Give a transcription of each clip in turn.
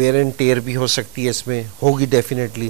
Where and tear भी हो सकती है, इसमें होगी डेफिनेटली,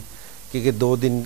क्योंकि 2 दिन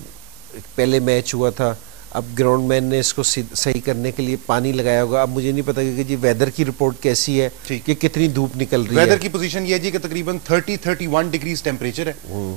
पहले मैच हुआ था। अब ग्राउंडमैन ने इसको सही करने के लिए पानी लगाया होगा। अब मुझे नहीं पता कि जी वेदर की रिपोर्ट कैसी है, कि कितनी धूप निकल रही है। वेदर की पोजीशन ये है जी कि तकरीबन 30-31 डिग्रीज टेम्परेचर है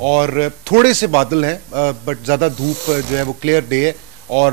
और थोड़े से बादल हैं, बट ज़्यादा धूप जो है वो क्लियर डे है। और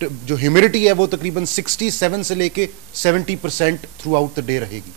जो ह्यूमिडिटी है वो तकरीबन 67 से लेके 70% थ्रू आउट द डे रहेगी।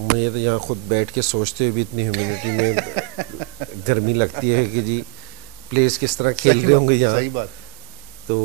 मुझे तो यहाँ खुद बैठ के सोचते हुए भी इतनी ह्यूमिडिटी में गर्मी लगती है कि जी प्लेयर्स किस तरह खेल रहे होंगे यहाँ। सही बात। तो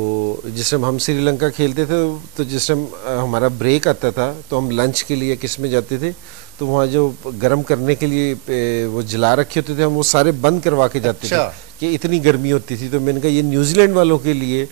जिस टाइम हम श्रीलंका खेलते थे, तो जिस टाइम हमारा ब्रेक आता था तो हम लंच के लिए किस में जाते थे, तो वहाँ जो गर्म करने के लिए वो जला रखे होते थे, हम वो सारे बंद करवा के जाते थे कि इतनी गर्मी होती थी। तो मैंने कहा ये न्यूजीलैंड वालों के लिए,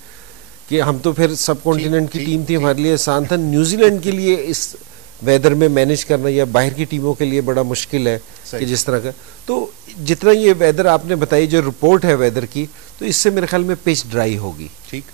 कि हम तो फिर सब कॉन्टिनेंट की टीम थी, हमारे लिए आसान था। न्यूजीलैंड के लिए इस वेदर में मैनेज करना या बाहर की टीमों के लिए बड़ा मुश्किल है कि जिस तरह का। तो जितना ये वेदर आपने बताई, जो रिपोर्ट है वेदर की, तो इससे मेरे ख्याल में पिच ड्राई होगी। ठीक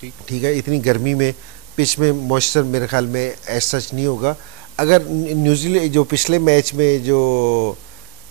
ठीक ठीक है, इतनी गर्मी में पिच में मॉइस्चर मेरे ख्याल में ऐसा सच नहीं होगा। अगर न्यूजीलैंड जो पिछले मैच में जो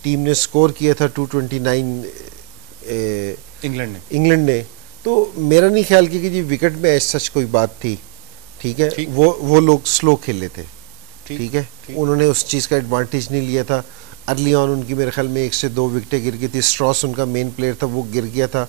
टीम ने स्कोर किया था 229 इंग्लैंड ने, तो मेरा नहीं ख्याल कि जी विकेट में ऐसा सच कोई बात थी। ठीक है, वो लोग स्लो खेले थे। ठीक है, उन्होंने उस चीज़ का एडवांटेज नहीं लिया था। अर्ली ऑन उनकी मेरे ख्याल में 1 से 2 विकेटें गिर गई थी। स्ट्रॉस उनका मेन प्लेयर था, वो गिर गया था।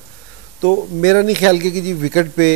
तो मेरा नहीं ख्याल कि जी विकेट पे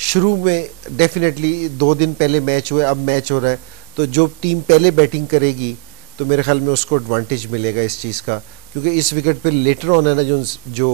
शुरू में डेफिनेटली 2 दिन पहले मैच हुए, अब मैच हो रहा है, तो जो टीम पहले बैटिंग करेगी तो मेरे ख्याल में उसको एडवांटेज मिलेगा इस चीज़ का, क्योंकि इस विकेट पे लेटर ऑन है ना जो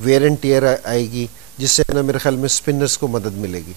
वेयर एंड टेयर आएगी, जिससे ना मेरे ख्याल में स्पिनर्स को मदद मिलेगी।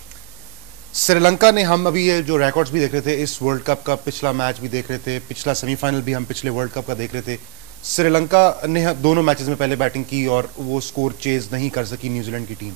श्रीलंका ने, हम अभी ये जो रिकॉर्ड्स भी देख रहे थे, इस वर्ल्ड कप का पिछला मैच भी देख रहे थे, पिछला सेमीफाइनल भी हम पिछले वर्ल्ड कप का देख रहे थे। श्रीलंका ने दोनों मैचेस में पहले बैटिंग की और वो स्कोर चेज नहीं कर सकी न्यूजीलैंड की टीम।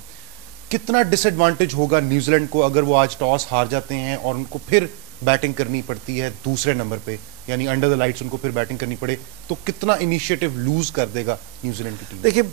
कितना डिसएडवांटेज होगा न्यूजीलैंड को अगर वो आज टॉस हार जाते हैं और उनको फिर बैटिंग करनी पड़ती है दूसरे नंबर पे, यानी अंडर द लाइट्स उनको फिर बैटिंग करनी पड़े, तो कितना इनिशिएटिव लूज कर देगा न्यूजीलैंड की टीम? देखिए,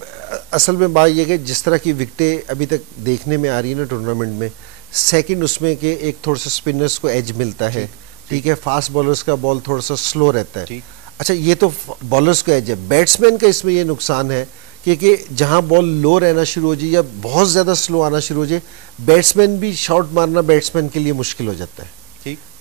असल में बात यह कि जिस तरह की विकेटें अभी तक देखने में आ रही है ना टूर्नामेंट में, सेकंड उसमें कि एक थोड़ा सा स्पिनर्स को एज मिलता है। ठीक है, फास्ट बॉलर्स का बॉल थोड़ा सा स्लो रहता है। अच्छा, ये तो बॉलर्स को एज है। बैट्समैन का इसमें ये नुकसान है कि जहां बॉल लो रहना शुरू हो जाए या बहुत ज़्यादा स्लो आना शुरू हो जाए, बैट्समैन भी शॉट मारना बैट्समैन के लिए मुश्किल हो जाता है।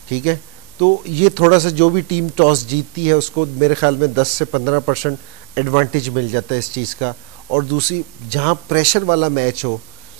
ठीक है, तो ये थोड़ा सा जो भी टीम टॉस जीतती है उसको मेरे ख्याल में 10 से 15% एडवांटेज मिल जाता है इस चीज़ का। और दूसरी, जहाँ प्रेशर वाला मैच हो,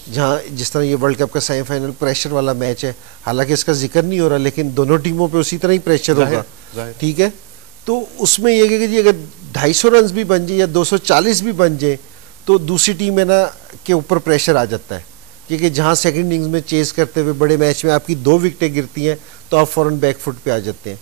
जहाँ जिस तरह ये वर्ल्ड कप का सेमीफाइनल प्रेशर वाला मैच है, हालांकि इसका जिक्र नहीं हो रहा, लेकिन दोनों टीमों पे उसी तरह ही प्रेशर होगा। ठीक है, तो उसमें ये कि जी अगर 250 रन भी बन जाए या 240 भी बन जाए, तो दूसरी टीम है ना के ऊपर प्रेशर आ जाता है, क्योंकि जहाँ सेकंड इनिंग्स में चेस करते हुए बड़े मैच में आपकी 2 विकेटें गिरती हैं तो आप फौरन बैकफुट पे आ जाते हैं।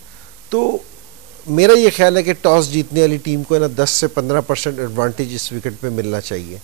तो मेरा ये ख्याल है कि टॉस जीतने वाली टीम को है ना 10 से 15% एडवांटेज इस विकेट पे मिलना चाहिए।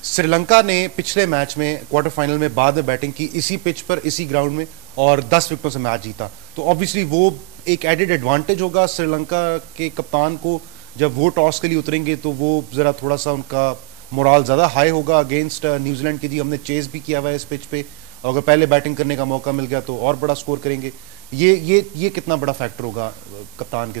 श्रीलंका ने पिछले मैच में क्वार्टर फाइनल में बाद में बैटिंग की इसी पिच पर, इसी ग्राउंड में, और 10 विकेटों से मैच जीता। तो ऑब्वियसली वो एक एडेड एडवांटेज होगा श्रीलंका के कप्तान को। जब वो टॉस के लिए उतरेंगे तो वो जरा थोड़ा सा उनका मोराल ज़्यादा हाई होगा अगेंस्ट न्यूजीलैंड के। जी हमने चेस भी किया हुआ है इस पिच पे, अगर पहले बैटिंग करने का मौका मिल गया तो और बड़ा स्कोर करेंगे। ये कितना बड़ा फैक्टर होगा कप्तान के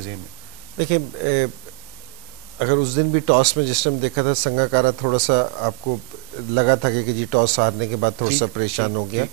ज़हन में? देखिए, अगर उस दिन भी टॉस में जिस टाइम देखा था, संगाकारा थोड़ा सा आपको लगा था कि जी टॉस हारने के बाद थोड़ा सा परेशान हो गया।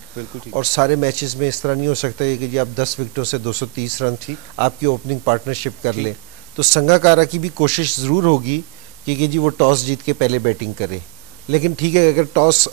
और सारे मैचेस में इस तरह नहीं हो सकता है कि जी आप 10 विकेटों से 230 रन आपकी ओपनिंग पार्टनरशिप कर ले। तो संगाकारा की भी कोशिश ज़रूर होगी कि जी वो टॉस जीत के पहले बैटिंग करे। लेकिन ठीक है, अगर टॉस,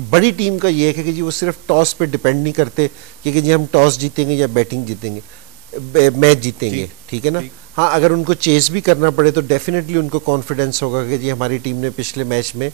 बड़ी टीम का ये है कि जी वो सिर्फ टॉस पे डिपेंड नहीं करते कि जी हम टॉस जीतेंगे या बैटिंग जीतेंगे, मैच जीतेंगे। ठीक है ना? हाँ, अगर उनको चेस भी करना पड़े तो डेफिनेटली उनको कॉन्फिडेंस होगा कि जी हमारी टीम ने पिछले मैच में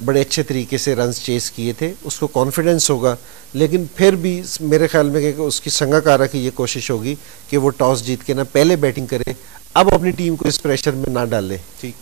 बड़े अच्छे तरीके से रन्स चेस किए थे, उसको कॉन्फिडेंस होगा। लेकिन फिर भी मेरे ख्याल में कि उसकी संगाकारा की ये कोशिश होगी कि वो टॉस जीत के ना पहले बैटिंग करे, अब अपनी टीम को इस प्रेशर में ना डाले। ठीक,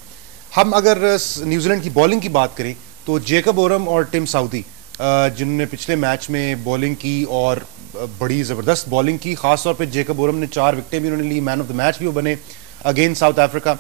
हम अगर न्यूजीलैंड की बॉलिंग की बात करें तो जेकब ओरम और टिम साउदी, जिन्होंने पिछले मैच में बॉलिंग की और बड़ी ज़बरदस्त बॉलिंग की, खासतौर पे जेकब ओरम ने 4 विकेटें भी उन्होंने ली, मैन ऑफ द मैच भी वो बने अगेंस्ट साउथ अफ्रीका।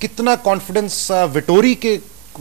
कितना कॉन्फिडेंस विटोरी के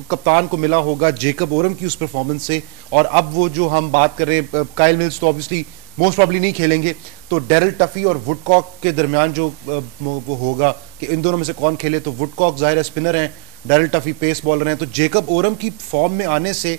कप्तान को मिला होगा जेकब ओरम की उस परफॉर्मेंस से? और अब वो जो हम बात कर रहे हैं, काइल मिल्स तो ऑब्वियसली मोस्ट प्रॉब्ली नहीं खेलेंगे, तो डेरिल टफी और वुडकॉक के दरमियान जो वो होगा कि इन दोनों में से कौन खेले, तो वुडकॉक जाहिर है स्पिनर हैं, डेरिल टफी पेस बॉलर हैं, तो जेकब ओरम की फॉर्म में आने से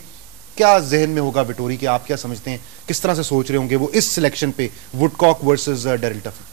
क्या जहन में होगा विटोरी के, आप क्या समझते हैं, किस तरह से सोच रहे होंगे वो इस सिलेक्शन पे वुडकॉक वर्सेस डेरिल टफी?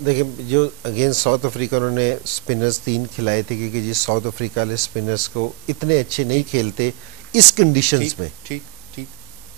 देखिए, जो अगेंस्ट साउथ अफ्रीका उन्होंने स्पिनर्स 3 खिलाए थे, क्योंकि जी साउथ अफ्रीका वाले स्पिनर्स को इतने अच्छे नहीं खेलते इस कंडीशंस में, ठीक ठीक,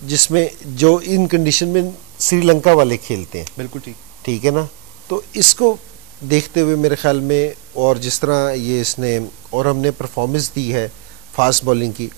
जिसमें जो इन कंडीशन में श्रीलंका वाले खेलते हैं। बिल्कुल ठीक, ठीक है ना। तो इसको देखते हुए मेरे ख्याल में, और जिस तरह ये इसने और हमने परफॉर्मेंस दी है फास्ट बॉलिंग की,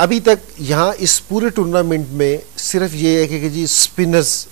अभी तक यहाँ इस पूरे टूर्नामेंट में सिर्फ ये है कि जी स्पिनर्स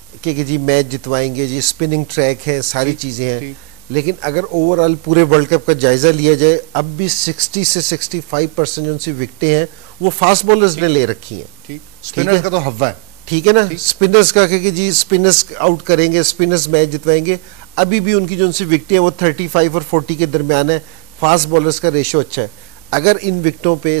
कि जी मैच जितवाएंगे, जी स्पिनिंग ट्रैक है, सारी चीज़ें हैं, लेकिन अगर ओवरऑल पूरे वर्ल्ड कप का जायजा लिया जाए, अब भी 60 से 65% जो उनसी विकेटें हैं वो फास्ट बॉलर्स ने ले रखी हैं। ठीक, स्पिनर्स का तो हवा है, ठीक है ना, स्पिनर्स का कि जी स्पिनर्स आउट करेंगे, स्पिनर्स मैच जितवाएंगे। अभी भी उनकी जो उनसी विकेटें हैं वो 35 और 40 के दरमियान है, फास्ट बॉलर्स का रेशो अच्छा है। अगर इन विकेटों पे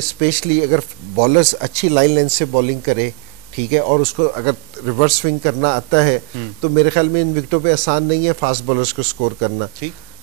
स्पेशली अगर बॉलर्स अच्छी लाइन लेंथ से बॉलिंग करे, ठीक है, और उसको अगर रिवर्स स्विंग करना आता है, तो मेरे ख्याल में इन विकेटों पे आसान नहीं है फास्ट बॉलर्स को स्कोर करना।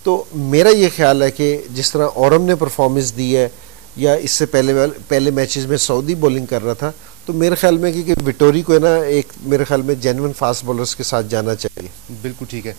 तो मेरा ये ख्याल है कि जिस तरह औरम ने परफॉर्मेंस दी है, या इससे पहले मैचेस में सऊदी बॉलिंग कर रहा था, तो मेरे ख्याल में कि विटोरी को है ना, एक मेरे ख्याल में जेन्युइन फास्ट बॉलर्स के साथ जाना चाहिए। बिल्कुल ठीक है।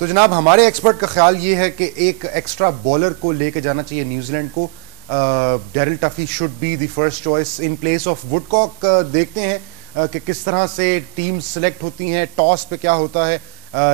तो जनाब, हमारे एक्सपर्ट का ख्याल ये है कि एक एक्स्ट्रा बॉलर को लेके जाना चाहिए न्यूजीलैंड को। Daryl Tuffey should be the first choice in place of Woodcock. देखते हैं कि किस तरह से टीम सेलेक्ट होती हैं, टॉस पे क्या होता है,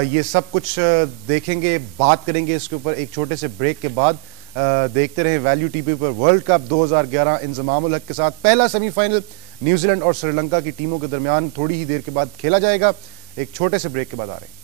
ये सब कुछ देखेंगे, बात करेंगे इसके ऊपर एक छोटे से ब्रेक के बाद। देखते रहें वैल्यू टीवी पर वर्ल्ड कप 2011 इंजमाम उल हक के साथ पहला सेमीफाइनल न्यूजीलैंड और श्रीलंका की टीमों के दरमियान थोड़ी ही देर के बाद खेला जाएगा। एक छोटे से ब्रेक के बाद आ रहे हैं।